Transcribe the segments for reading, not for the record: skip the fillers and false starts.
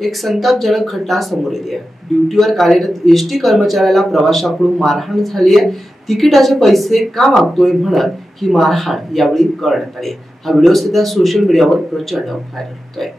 एक संतापजनक घटना समोर येते आहे। ड्युटीवर कार्यरत एसटी कर्मचाऱ्याला प्रवाशाकडून मारहाण झाली आहे। तिकिटाचे पैसे का मागतोय म्हणत ही मारहाण यावेळी करण्यात आली। हा व्हिडिओ सध्या सोशल मीडियावर प्रचंड व्हायरल होतोय।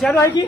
चालू आहे की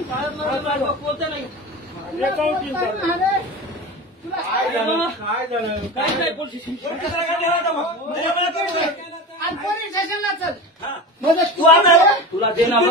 तुला देणार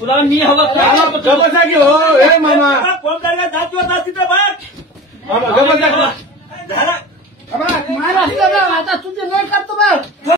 तुला मी हवा हो मामा कोण जातीचं बघ